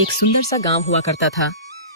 एक सुंदर सा गांव हुआ करता था।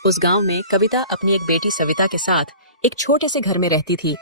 उस गांव में कविता अपनी एक बेटी सविता के साथ एक छोटे से घर में रहती थी।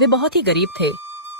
वे बहुत ही गरीब थे।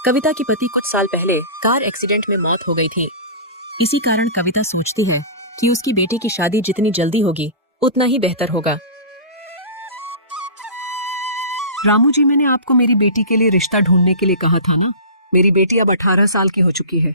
कविता की पति कुछ साल पहले कार एक्सीडेंट में मौत हो गई थी। इसी कारण कविता सोचती है कि उसकी बेटी की शादी जितनी जल्दी होगी उतना ही बेहतर होगा। रामू जी, मैंने आपको मेरी बेटी के लिए रिश्ता ढूंढने के लिए कहा था ना। मेरी बेटी अब 18 साल की हो चुकी है।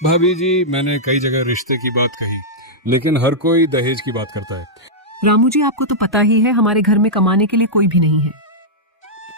भाभी जी, मैंने कई जगह रिश्ते की बात कही, लेकिन हर कोई दहेज की बात करता है। रामू जी, आपको तो पता ही है हमारे घर में कमाने के लिए कोई भी नहीं है।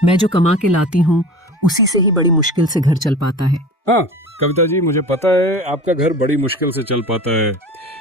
मैं जो कमा के लाती हूँ उसी से ही बड़ी मुश्किल से घर चल पाता है। हाँ कविता जी, मुझे पता है आपका घर बड़ी मुश्किल से चल पाता है,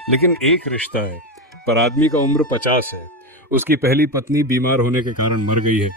लेकिन एक रिश्ता है। पर आदमी का उम्र 50 है। उसकी पहली पत्नी बीमार होने के कारण मर गई है।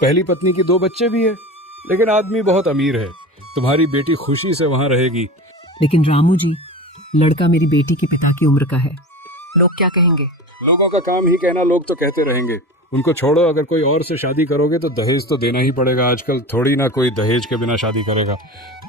पहली पत्नी की 2 बच्चे भी है, लेकिन आदमी बहुत अमीर है। तुम्हारी बेटी खुशी से वहाँ रहेगी। लेकिन रामू जी, लड़का मेरी बेटी के पिता की उम्र का है। लोग क्या कहेंगे? लोगों का काम ही कहना, लोग तो कहते रहेंगे। उनको छोड़ो, अगर कोई और से शादी करोगे तो दहेज तो देना ही पड़ेगा। आजकल थोड़ी ना कोई दहेज के बिना शादी करेगा।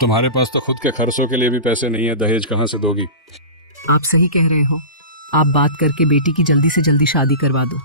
तुम्हारे पास तो खुद के खर्चों के लिए भी पैसे नहीं है, दहेज कहाँ से दोगी? आप सही कह रहे हो। आप बात करके बेटी की जल्दी से जल्दी शादी करवा दो।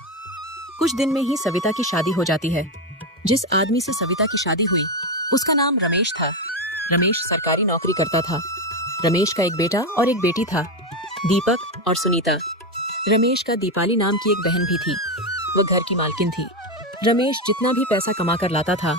कुछ दिन में ही सविता की शादी हो जाती है। जिस आदमी से सविता की शादी हुई उसका नाम रमेश था। रमेश सरकारी नौकरी करता था। रमेश का एक बेटा और एक बेटी था, दीपक और सुनीता। रमेश का दीपाली नाम की एक बहन भी थी। वो घर की मालकिन थी। रमेश जितना भी पैसा कमा कर लाता था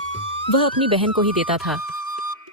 वह अपनी बहन को ही देता था।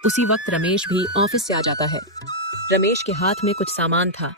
उसी वक्त रमेश भी ऑफिस से आ जाता है। रमेश के हाथ में कुछ सामान था।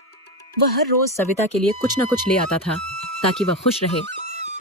वह हर रोज सविता के लिए कुछ न कुछ ले आता था ताकि वह खुश रहे।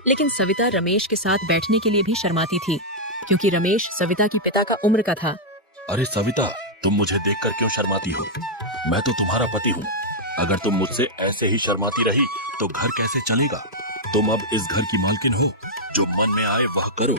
लेकिन सविता रमेश के साथ बैठने के लिए भी शर्माती थी, क्योंकि रमेश सविता की पिता का उम्र का था। अरे सविता, तुम मुझे देखकर क्यों शर्माती हो? मैं तो तुम्हारा पति हूँ। अगर तुम मुझसे ऐसे ही शर्माती रही तो घर कैसे चलेगा? तुम अब इस घर की मालकिन हो। जो मन में आए वह करो।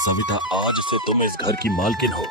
सविता, आज से तुम इस घर की मालकिन हो।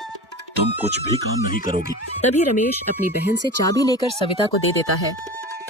तुम कुछ भी काम नहीं करोगी। तभी रमेश अपनी बहन से चाबी लेकर सविता को दे देता है।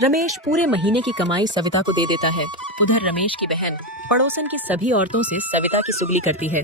रमेश पूरे महीने की कमाई सविता को दे देता है। उधर रमेश की बहन पड़ोसन की सभी औरतों से सविता की चुगली करती है।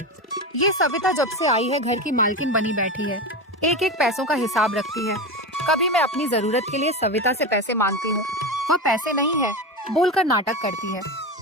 ये सविता जब से आई है घर की मालकिन बनी बैठी है। एक एक पैसों का हिसाब रखती है। कभी मैं अपनी जरूरत के लिए सविता से पैसे मांगती हूँ, वह पैसे नहीं है बोलकर नाटक करती है।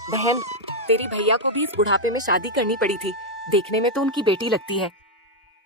बहन, तेरी भैया को भी इस बुढ़ापे में शादी करनी पड़ी थी। देखने में तो उनकी बेटी लगती है।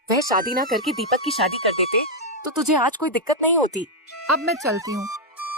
वह शादी ना करके दीपक की शादी कर देते तो तुझे आज कोई दिक्कत नहीं होती। अब मैं चलती हूँ।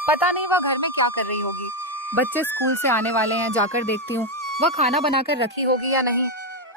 पता नहीं वह घर में क्या कर रही होगी। बच्चे स्कूल से आने वाले हैं, जाकर देखती हूँ वह खाना बनाकर रखी होगी या नहीं,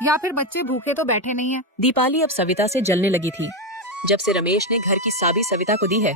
या फिर बच्चे भूखे तो बैठे नहीं हैं। दीपाली अब सविता से जलने लगी थी। जब से रमेश ने घर की चाबी सविता को दी है,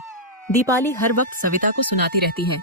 दीपाली हर वक्त सविता को सुनाती रहती है।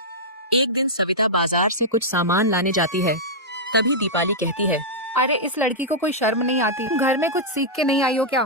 एक दिन सविता बाजार से कुछ सामान लाने जाती है। तभी दीपाली कहती है, अरे इस लड़की को कोई शर्म नहीं आती? घर में कुछ सीख के नहीं आई हो क्या?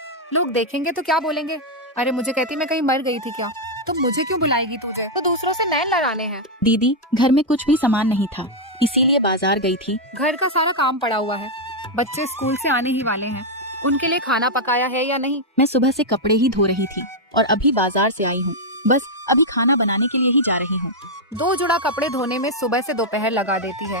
लोग देखेंगे तो क्या बोलेंगे? अरे मुझे कहती मैं कहीं मर गई थी क्या? तुम मुझे क्यों बुलाएगी? तुझे तो दूसरों से नैन लड़ाने हैं। दीदी, घर में कुछ भी सामान नहीं था, इसीलिए बाजार गई थी। घर का सारा काम पड़ा हुआ है। बच्चे स्कूल से आने ही वाले हैं, उनके लिए खाना पकाया है या नहीं? मैं सुबह से कपड़े ही धो रही थी और अभी बाजार से आई हूँ। बस अभी खाना बनाने के लिए ही जा रही हूँ। 2 जुड़ा कपड़े धोने में सुबह से दोपहर लगा देती है।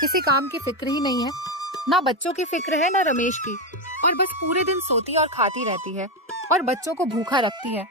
किसी काम की फिक्र ही नहीं है। ना बच्चों की फिक्र है ना रमेश की, और बस पूरे दिन सोती और खाती रहती है और बच्चों को भूखा रखती है।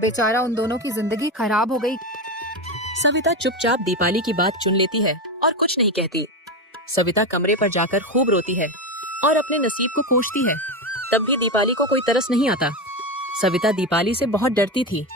बेचारा उन दोनों की जिंदगी खराब हो गई। सविता चुपचाप दीपाली की बात चुन लेती है और कुछ नहीं कहती। सविता कमरे पर जाकर खूब रोती है और अपने नसीब को कोसती है। तब भी दीपाली को कोई तरस नहीं आता। सविता दीपाली से बहुत डरती थी।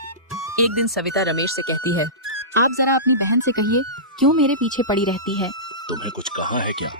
एक दिन सविता रमेश से कहती है, आप जरा अपनी बहन से कहिए क्यों मेरे पीछे पड़ी रहती है। तुम्हें कुछ कहा है क्या?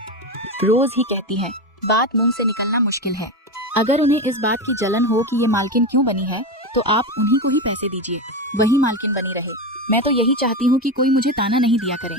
रोज ही कहती है, बात मुंह से निकलना मुश्किल है। अगर उन्हें इस बात की जलन हो कि ये मालकिन क्यों बनी है तो आप उन्हीं को ही पैसे दीजिए, वही मालकिन बनी रहे। मैं तो यही चाहती हूँ कि कोई मुझे ताना नहीं दिया करे।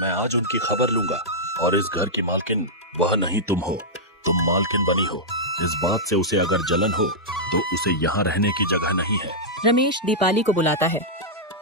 मैं आज उनकी खबर लूंगा और इस घर की मालकिन वह नहीं तुम हो। तुम मालकिन बनी हो। इस बात से उसे अगर जलन हो तो उसे यहाँ रहने की जगह नहीं है। रमेश दीपाली को बुलाता है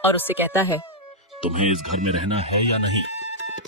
और उससे कहता है, तुम्हें इस घर में रहना है या नहीं?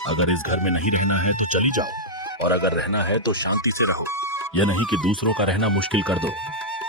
अगर इस घर में नहीं रहना है तो चली जाओ, और अगर रहना है तो शांति से रहो। यह नहीं कि दूसरों का रहना मुश्किल कर दो।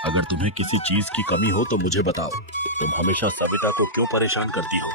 अगर तुम्हें किसी चीज की कमी हो तो मुझे बताओ। तुम हमेशा सविता को क्यों परेशान करती हो?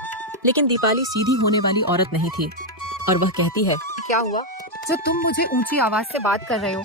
लेकिन दीपाली सीधी होने वाली औरत नहीं थी और वह कहती है, क्या हुआ जो तुम मुझे ऊंची आवाज से बात कर रहे हो?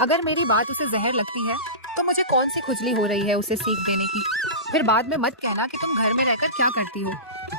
अगर मेरी बात उसे जहर लगती है तो मुझे कौन सी खुजली हो रही है उसे सीख देने की? फिर बाद में मत कहना कि तुम घर में रहकर क्या करती हो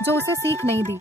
जो उसे सीख नहीं दी।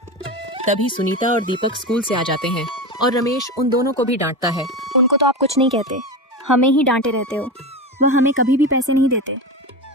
तभी सुनीता और दीपक स्कूल से आ जाते हैं और रमेश उन दोनों को भी डांटता है। उनको तो आप कुछ नहीं कहते, हमें ही डांटे रहते हो। वह हमें कभी भी पैसे नहीं देते,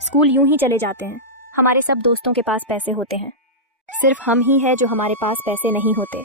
स्कूल यूं ही चले जाते हैं। हमारे सब दोस्तों के पास पैसे होते हैं, सिर्फ हम ही हैं जो हमारे पास पैसे नहीं होते।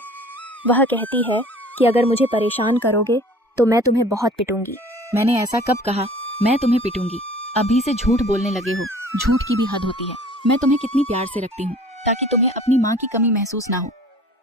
वह कहती है कि अगर मुझे परेशान करोगे तो मैं तुम्हें बहुत पिटूंगी। मैंने ऐसा कब कहा? मैं तुम्हें पिटूंगी। अभी से झूठ बोलने लगे हो। झूठ की भी हद होती है। मैं तुम्हें कितनी प्यार से रखती हूँ ताकि तुम्हें अपनी माँ की कमी महसूस ना हो।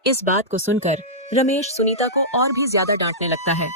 इस बात को सुनकर रमेश सुनीता को और भी ज्यादा डांटने लगता है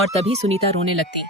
और तभी सुनीता रोने लगती।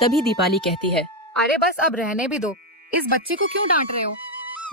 तभी दीपाली कहती है, अरे बस अब रहने भी दो, इस बच्चे को क्यों डांट रहे हो?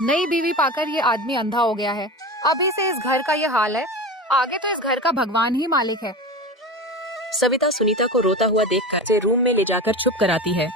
नई बीवी पाकर ये आदमी अंधा हो गया है। अभी से इस घर का ये हाल है, आगे तो इस घर का भगवान ही मालिक है। सविता सुनीता को रोता हुआ देखकर उसे रूम में ले जाकर चुप कराती है।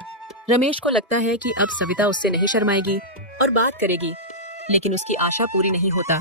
रमेश को लगता है कि अब सविता उससे नहीं शर्माएगी और बात करेगी, लेकिन उसकी आशा पूरी नहीं होता।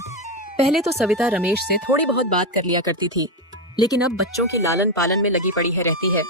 पहले तो सविता रमेश से थोड़ी बहुत बात कर लिया करती थी, लेकिन अब बच्चों की लालन पालन में लगी पड़ी है रहती है।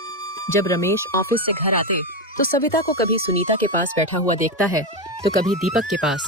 जब रमेश ऑफिस से घर आते तो सविता को कभी सुनीता के पास बैठा हुआ देखता है तो कभी दीपक के पास।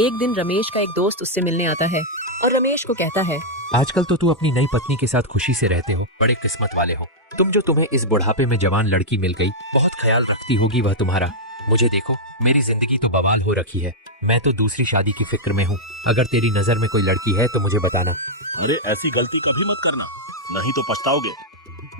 एक दिन रमेश का एक दोस्त उससे मिलने आता है और रमेश को कहता है, आजकल तो तू अपनी नई पत्नी के साथ खुशी से रहते हो, बड़े किस्मत वाले हो तुम जो तुम्हें इस बुढ़ापे में जवान लड़की मिल गई। बहुत ख्याल रखती होगी वह तुम्हारा। मुझे देखो, मेरी जिंदगी तो बवाल हो रखी है। मैं तो दूसरी शादी की फिक्र में हूँ। अगर तेरी नजर में कोई लड़की है तो मुझे बताना। अरे ऐसी गलती कभी मत करना, नहीं तो पछताओगे।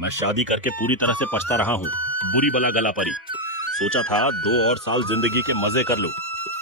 मैं शादी करके पूरी तरह से पछता रहा हूँ। बुरी बला गला परी। सोचा था 2 और साल जिंदगी के मजे कर लूं,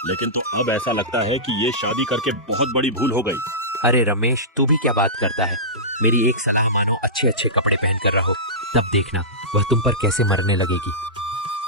लेकिन तो अब ऐसा लगता है कि ये शादी करके बहुत बड़ी भूल हो गई। अरे रमेश, तू भी क्या बात करता है? मेरी एक सलाह मानो, अच्छे अच्छे कपड़े पहन कर रहो, तब देखना वह तुम पर कैसे मरने लगेगी।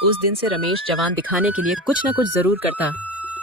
उस दिन से रमेश जवान दिखाने के लिए कुछ न कुछ जरूर करता।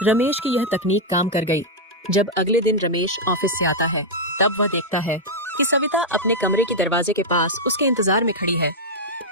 रमेश की यह तकनीक काम कर गई। जब अगले दिन रमेश ऑफिस से आता है तब वह देखता है कि सविता अपने कमरे के दरवाजे के पास उसके इंतजार में खड़ी है।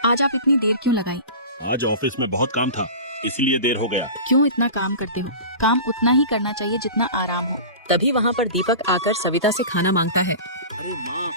आज आप इतनी देर क्यों लगाई? आज ऑफिस में बहुत काम था, इसलिए देर हो गया। क्यों इतना काम करते हो? काम उतना ही करना चाहिए जितना आराम हो। तभी वहाँ पर दीपक आकर सविता से खाना मांगता है। अरे माँ,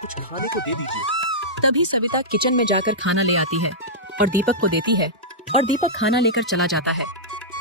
कुछ खाने को दे दीजिए। तभी सविता किचन में जाकर खाना ले आती है और दीपक को देती है और दीपक खाना लेकर चला जाता है।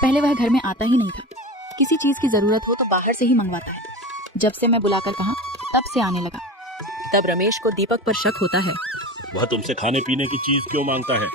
पहले वह घर में आता ही नहीं था। किसी चीज की जरूरत हो तो बाहर से ही मंगवाता है। जब से मैं बुलाकर कहा तब से आने लगा। तब रमेश को दीपक पर शक होता है। वह तुमसे खाने पीने की चीज क्यों मांगता है?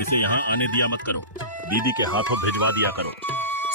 इसे यहाँ आने दिया मत करो, दीदी के हाथों भिजवा दिया करो।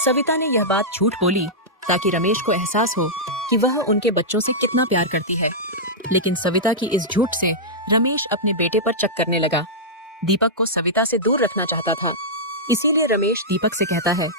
सविता ने यह बात झूठ बोली ताकि रमेश को एहसास हो कि वह उनके बच्चों से कितना प्यार करती है। लेकिन सविता की इस झूठ से रमेश अपने बेटे पर चक करने लगा। दीपक को सविता से दूर रखना चाहता था, इसीलिए रमेश दीपक से कहता है,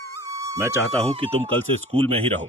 मैं चाहता हूँ कि तुम कल से स्कूल में ही रहो।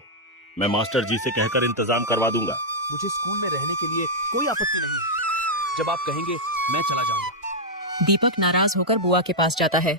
मैं मास्टर जी से कहकर इंतजाम करवा दूंगा। मुझे स्कूल में रहने के लिए कोई आपत्ति नहीं है। जब आप कहेंगे मैं चला जाऊंगा। दीपक नाराज होकर बुआ के पास जाता है।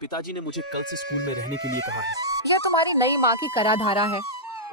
पिताजी ने मुझे कल से स्कूल में रहने के लिए कहा है। यह तुम्हारी नई माँ की कराधारा है।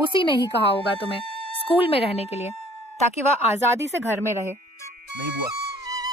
उसी ने ही कहा होगा तुम्हें स्कूल में रहने के लिए, ताकि वह आजादी से घर में रहे। नहीं बुआ,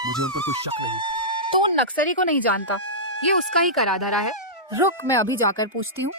मुझे उन पर कोई शक नहीं। तो उन नक्सली को नहीं जानता, ये उसका ही कराधारा है। रुक, मैं अभी जाकर पूछती हूँ।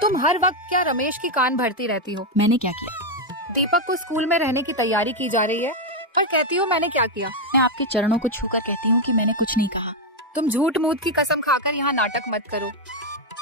तुम हर वक्त क्या रमेश की कान भरती रहती हो? मैंने क्या किया? दीपक को स्कूल में रहने की तैयारी की जा रही है और कहती हो मैंने क्या किया। मैं आपके चरणों को छूकर कहती हूँ कि मैंने कुछ नहीं कहा। तुम झूठ मूठ की कसम खाकर यहाँ नाटक मत करो।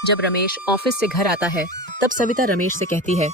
जब रमेश ऑफिस से घर आता है तब सविता रमेश से कहती है,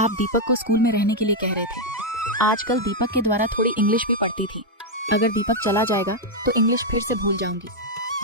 आप दीपक को स्कूल में रहने के लिए कह रहे थे। आजकल दीपक के द्वारा थोड़ी इंग्लिश भी पढ़ती थी। अगर दीपक चला जाएगा तो इंग्लिश फिर से भूल जाऊंगी।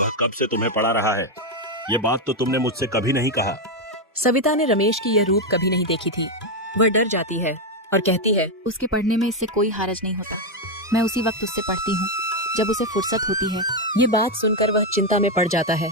वह कब से तुम्हें पढ़ा रहा है? ये बात तो तुमने मुझसे कभी नहीं कहा। सविता ने रमेश की यह रूप कभी नहीं देखी थी। वह डर जाती है और कहती है, उसके पढ़ने में इससे कोई हरज नहीं होता। मैं उसी वक्त उससे पढ़ती हूँ जब उसे फुर्सत होती है। ये बात सुनकर वह चिंता में पड़ जाता है।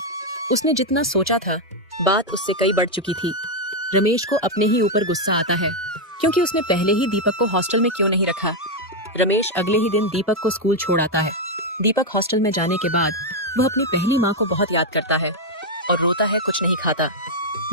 उसने जितना सोचा था बात उससे कई बढ़ चुकी थी। रमेश को अपने ही ऊपर गुस्सा आता है क्योंकि उसने पहले ही दीपक को हॉस्टल में क्यों नहीं रखा। रमेश अगले ही दिन दीपक को स्कूल छोड़ आता है। दीपक हॉस्टल में जाने के बाद वह अपनी पहली माँ को बहुत याद करता है और रोता है, कुछ नहीं खाता।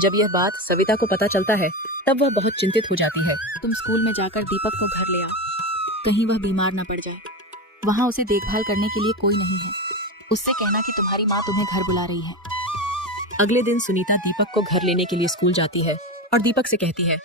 जब यह बात सविता को पता चलता है तब वह बहुत चिंतित हो जाती है। तुम स्कूल में जाकर दीपक को घर ले आओ, कहीं वह बीमार न पड़ जाए। वहाँ उसे देखभाल करने के लिए कोई नहीं है। उससे कहना कि तुम्हारी माँ तुम्हें घर बुला रही है। अगले दिन सुनीता दीपक को घर लेने के लिए स्कूल जाती है और दीपक से कहती है,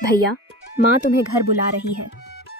भैया, माँ तुम्हें घर बुला रही है।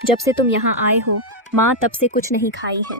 जब से तुम यहाँ आए हो माँ तब से कुछ नहीं खाई है,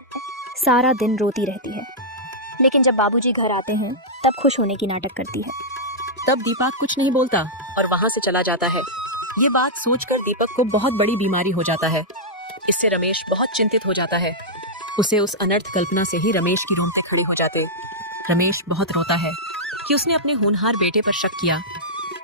सारा दिन रोती रहती है। लेकिन जब बाबूजी घर आते हैं तब खुश होने की नाटक करती है। तब दीपक कुछ नहीं बोलता और वहाँ से चला जाता है। ये बात सोचकर दीपक को बहुत बड़ी बीमारी हो जाता है। इससे रमेश बहुत चिंतित हो जाता है। उसे उस अनर्थ कल्पना से ही रमेश की रोंगटे खड़ी हो जाते। रमेश बहुत रोता है कि उसने अपने होनहार बेटे पर शक किया।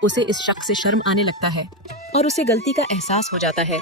उसे इस शक से शर्म आने लगता है और उसे गलती का एहसास हो जाता है।